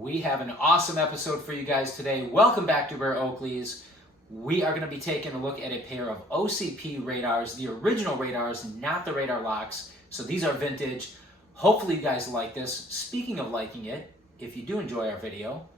We have an awesome episode for you guys today. Welcome back to Rare OAKLEYS. We are going to be taking a look at a pair of OCP radars, the original radars, not the radar locks. So these are vintage. Hopefully you guys like this. Speaking of liking it, if you do enjoy our video,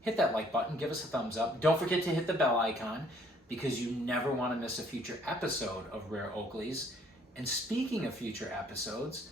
hit that like button, give us a thumbs up. Don't forget to hit the bell icon because you never want to miss a future episode of Rare OAKLEYS. And speaking of future episodes,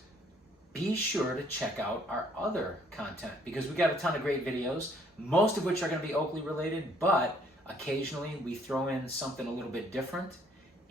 be sure to check out our other content because we got a ton of great videos, most of which are going to be Oakley related, but occasionally we throw in something a little bit different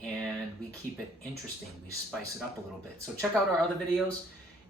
and we keep it interesting. We spice it up a little bit. So check out our other videos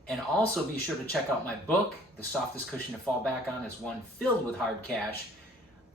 and also be sure to check out my book, The Softest Cushion to Fall Back On is One Filled with Hard Cash.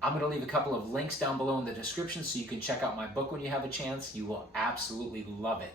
I'm going to leave a couple of links down below in the description so you can check out my book when you have a chance. You will absolutely love it.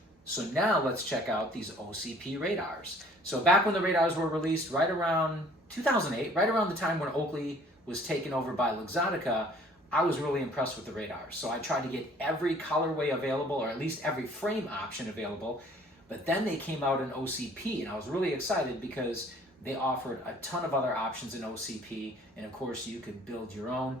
So now let's check out these OCP radars. So back when the radars were released, right around 2008, right around the time when Oakley was taken over by Luxottica, I was really impressed with the radars. So I tried to get every colorway available, or at least every frame option available. But then they came out in OCP, and I was really excited because they offered a ton of other options in OCP, and of course you could build your own.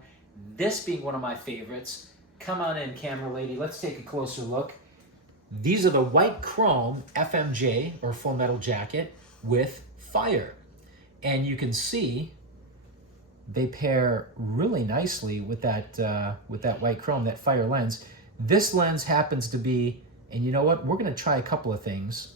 This being one of my favorites. Come on in, camera lady, let's take a closer look. These are the white chrome FMJ, or full metal jacket, with fire. And you can see they pair really nicely with that white chrome, that fire lens. This lens happens to be, and you know what? We're going to try a couple of things.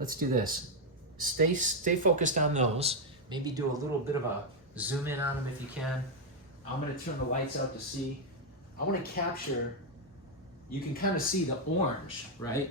Let's do this. Stay focused on those. Maybe do a little bit of a zoom in on them if you can. I'm going to turn the lights out to see. I want to capture. You can kind of see the orange, right?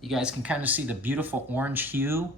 You guys can kind of see the beautiful orange hue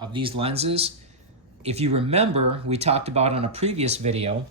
of these lenses. If you remember, we talked about on a previous video,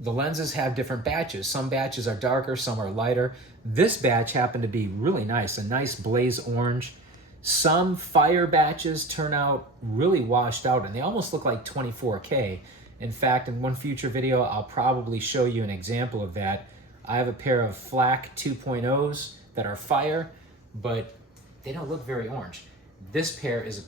the lenses have different batches. Some batches are darker, some are lighter. This batch happened to be really nice, a nice blaze orange. Some fire batches turn out really washed out and they almost look like 24K. In fact, in one future video, I'll probably show you an example of that. I have a pair of Flak 2.0s that are fire, but they don't look very orange. This pair is a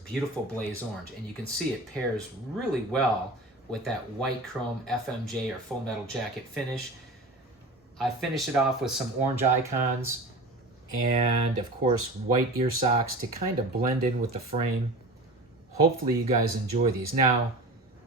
beautiful blaze orange, and you can see it pairs really well with that white chrome FMJ or full metal jacket finish. I finished it off with some orange icons and, of course, white ear socks to kind of blend in with the frame. Hopefully you guys enjoy these. Now,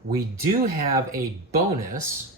we do have a bonus.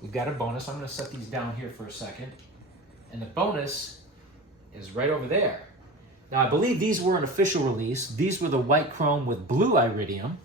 We've got a bonus. I'm going to set these down here for a second. And the bonus is right over there. Now, I believe these were an official release. These were the white chrome with blue iridium.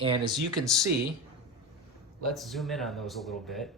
And as you can see, let's zoom in on those a little bit.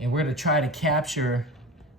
And we're going to try to capture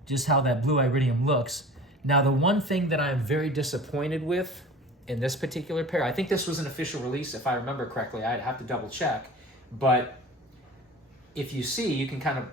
just how that blue iridium looks. Now, the one thing that I'm very disappointed with in this particular pair, I think this was an official release, if I remember correctly. I'd have to double check. But if you see, you can kind of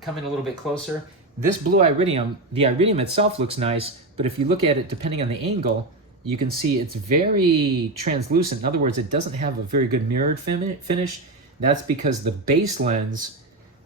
come in a little bit closer. This blue iridium, the iridium itself looks nice, but if you look at it depending on the angle, you can see it's very translucent. In other words, it doesn't have a very good mirrored finish. That's because the base lens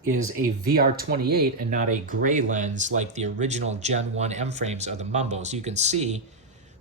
is a VR28 and not a gray lens like the original Gen 1 M frames or the Mumbos. You can see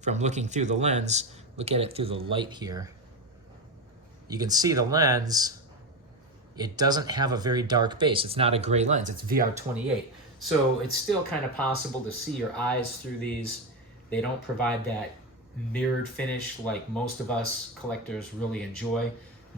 from looking through the lens, look at it through the light here. You can see the lens. It doesn't have a very dark base. It's not a gray lens. It's VR28. So it's still kind of possible to see your eyes through these. They don't provide that mirrored finish like most of us collectors really enjoy.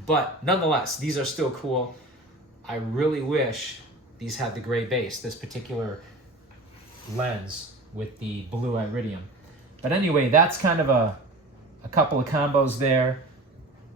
But nonetheless, these are still cool. I really wish these had the gray base, this particular lens with the blue iridium. But anyway, that's kind of a couple of combos there.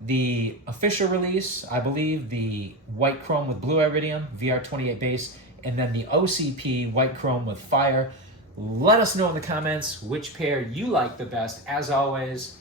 The official release, I believe, the white chrome with blue iridium, VR28 base, and then the OCP white chrome with fire. Let us know in the comments which pair you like the best. As always,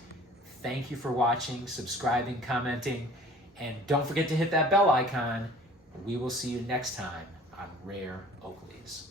thank you for watching, subscribing, commenting, and don't forget to hit that bell icon. We will see you next time on Rare OAKLEYS.